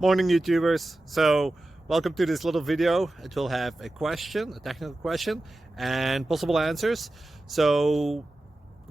Morning YouTubers. So welcome to this little video. It will have a question, a technical question, and possible answers. So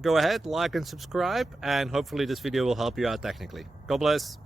go ahead, like and subscribe, and hopefully this video will help you out technically. God bless.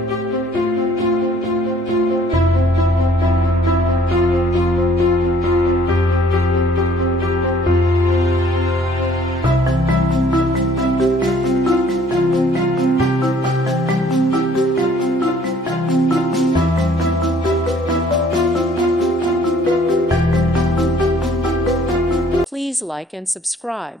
Please like and subscribe.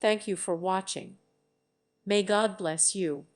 Thank you for watching. May God bless you.